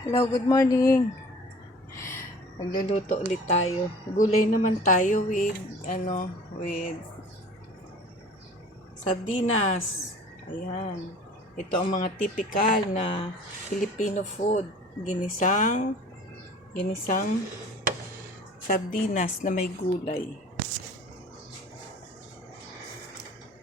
Hello, good morning. Magluluto ulit tayo. Gulay naman tayo with sardinas. Ayan. Ito ang mga typical na Filipino food. Ginisang sardinas na may gulay.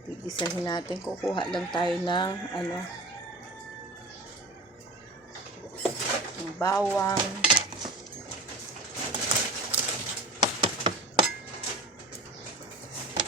Gigisahin natin. Kukuha lang tayo ng bawang,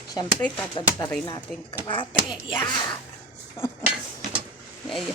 siyempre tatagtarin natin karate. Yeah! Ayun.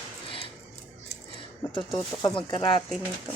Matututo ka magkarate nito.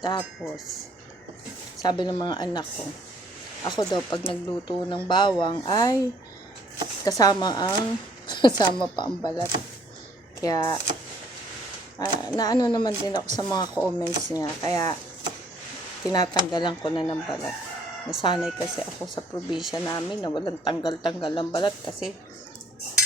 Tapos sabi ng mga anak ko, ako daw pag nagluto ng bawang ay kasama pa ang balat. Kaya naano naman din ako sa mga comments niya, kaya tinatanggalan ko na ng balat. Nasanay kasi ako sa probinsya namin na walang tanggal-tanggal ng balat kasi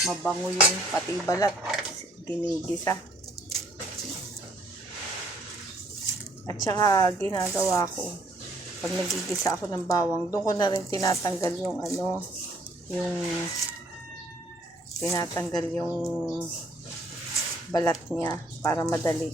mabango yung pati balat ginigisa. At saka ginagawa ko pag nagigisa ako ng bawang, doon ko na rin tinatanggal yung balat niya para madali.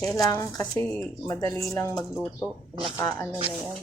Kailangan kasi madali lang magluto. Nakaano na yan.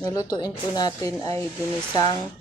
Lulutuin po natin ay ginisang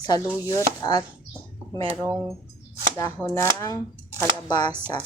saluyot at merong dahon ng kalabasa.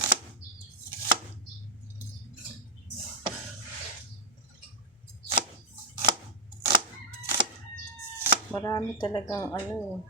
Marami talagang yung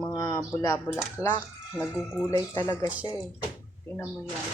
mga bula-bulaklak, nagugulay talaga siya eh. Tingnan mo yan,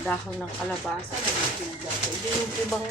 dahon ng kalabasa, nagugulay. Hindi yung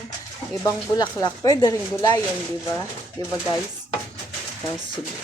ibang bulaklak, pwede rin gulayan, di ba? Di ba guys?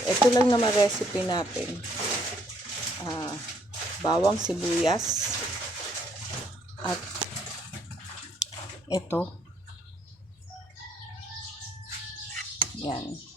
Ito lang naman recipe natin. Bawang, sibuyas, at ito. Yan.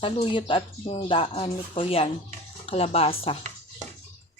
Saluyot at ito yan, kalabasa.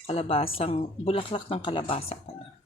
Kalabasang, bulaklak ng kalabasa pala.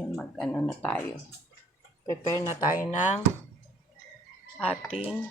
Yan, na tayo. Prepare na tayo ng ating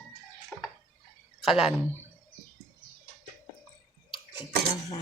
kalan. Ito lang ha.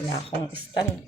Wala akong stand.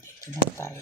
Ito lang tayo.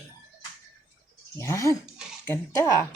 Yan. Ganda.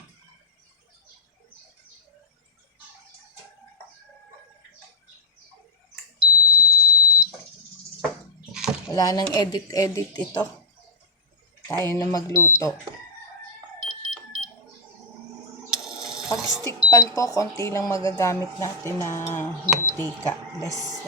Wala nang edit ito. Tayo na magluto. Pag stick pan po, konti lang magagamit natin na mantika. Less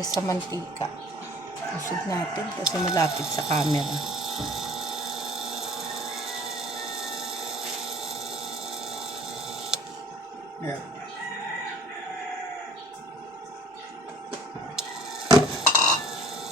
sa mantika. Usog natin kasi malapit sa camera. Yeah.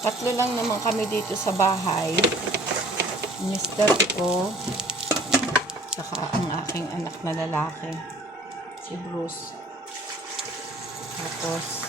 Tatlo lang naman kami dito sa bahay. Mister ko, saka ang aking anak na lalaki, si Bruce. Tapos,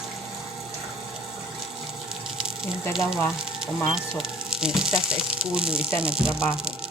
yung dalawa, pumasok. Yung isa sa school, yung isa nagtrabaho.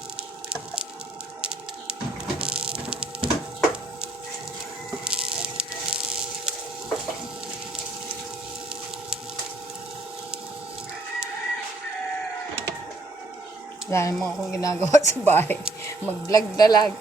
Wala naman akong ginagawa sa bahay. Mag-vlog na lang.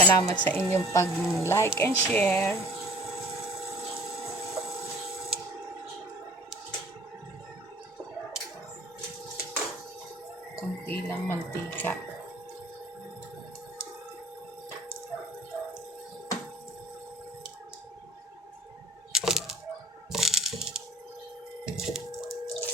Salamat sa inyong pag-like and share. Kunti lang mantika.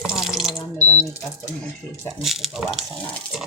Parang marami-rami pa itong mantika na pabawasan natin.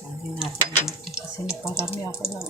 Sabi natin dito kasi naparami ako ng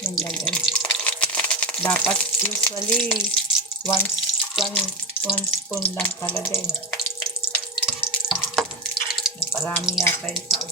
ng lagay. Dapat usually one spoon lang talaga eh. Naparami yata yung tao.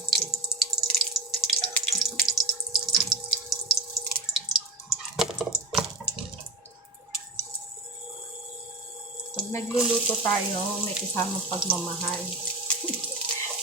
nagluluto tayo, may kasamang pagmamahal.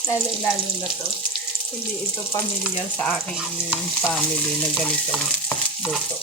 Lalo-lalo na to. Hindi ito pamilyar sa aking family na ganitong luto.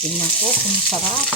Tingnan ko kung masarap.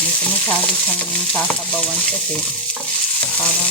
Hindi ko masyado siyang sasabawan kasi para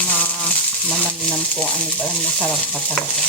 malamnam po ano ba masarap pa talaga.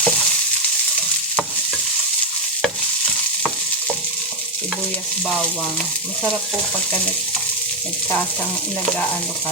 Sibuyas, bawang. Masarap po pagka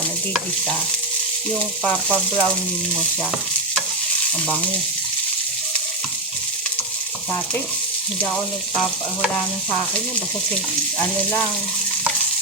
nagigisa. Yung papa-browning mo siya. Mabango. Dati, hindi ako wala na sa akin yun. Basta lang,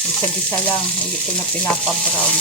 gisa-gisa lang. Hindi ko na pinapa-brown.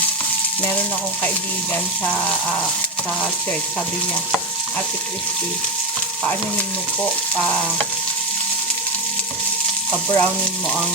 Meron akong kaibigan sa church. Sabi niya, Ate Christy, paano mo po pa-brownin mo ang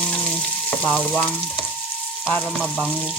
bawang para mabango.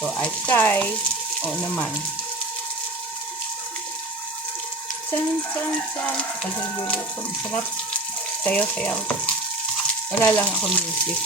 So, I try. Oo naman. San. Pag nagluluto, masarap. Sayaw-sayaw. Wala lang ako music.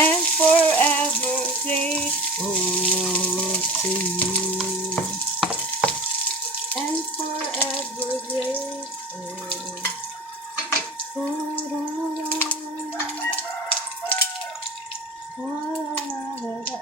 And forever grateful to you. And forever grateful.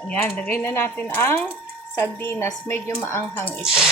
Yan, lagay na natin ang sardinas. Medyo maanghang ito.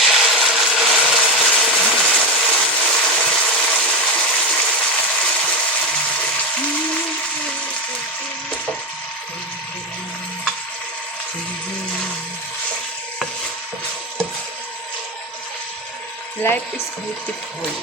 Life is beautiful.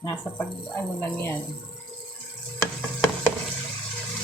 Nasa lang yan.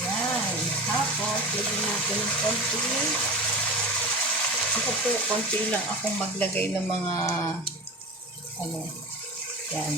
Yan. Tapos, lagyan natin ng konti. Ito po, konti lang akong maglagay ng mga yan.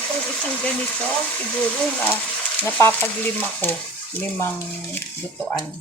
Itong isang ganito, siguro na napapaglima ko, 5 lutuan.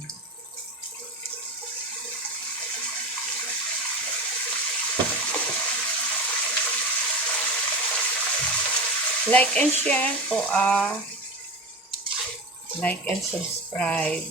Like and share po like and subscribe.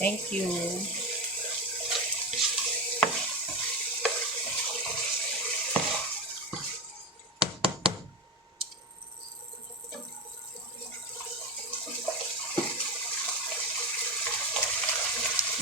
Thank you.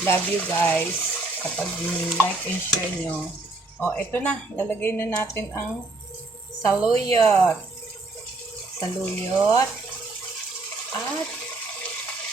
Love you guys. Kapag like and share nyo. Ito na. Lalagay na natin ang saluyot. At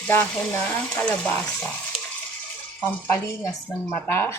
dahon ng kalabasa. Pampalingas ng mata.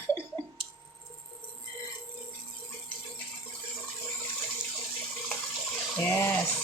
Yes.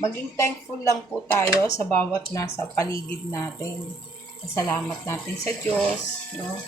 Maging thankful lang po tayo sa bawat nasa paligid natin. Salamat natin sa Diyos, no?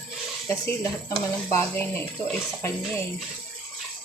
Kasi lahat naman ng bagay na ito ay sa Kanya eh.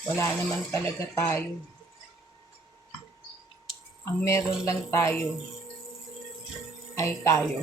Wala naman talaga tayo. Ang meron lang tayo ay tayo.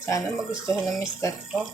Sana magustuhan ng mister ko.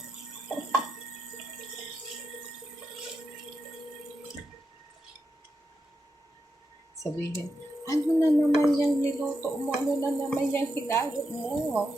Sabihin, ano na naman yung niluto mo? Ano na naman yung hinalo mo?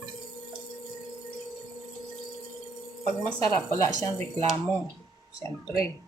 Pag masarap, wala siyang reklamo. Siyempre.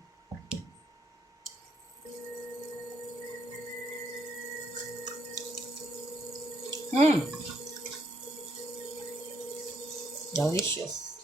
Delicious.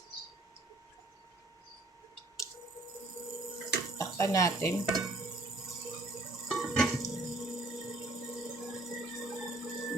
Takpan natin.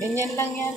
Ganyan lang yan.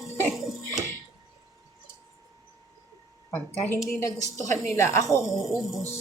Pagka hindi nagustuhan nila, ako ang uubos.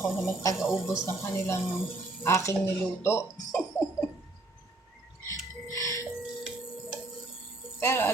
Ako naman taga-ubos ng aking niluto.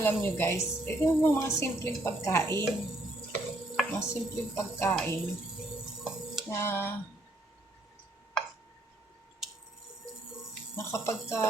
alam nyo guys, ito yung mga simpleng pagkain. Mga simpleng pagkain na kapag ka,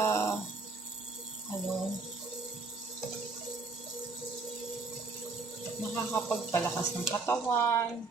nakakapagpalakas ng katawan.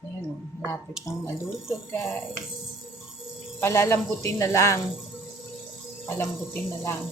Ayan, lapit ng maluto guys. Palalambutin na lang. Palambutin na lang.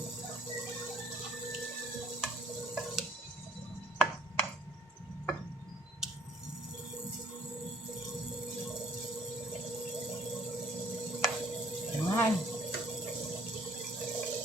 Ayan.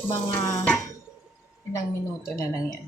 Mga ilang minuto na lang yan.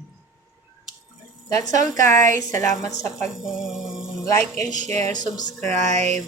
That's all guys. Salamat sa pag-like and share, subscribe.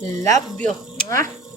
Love you. Mwah!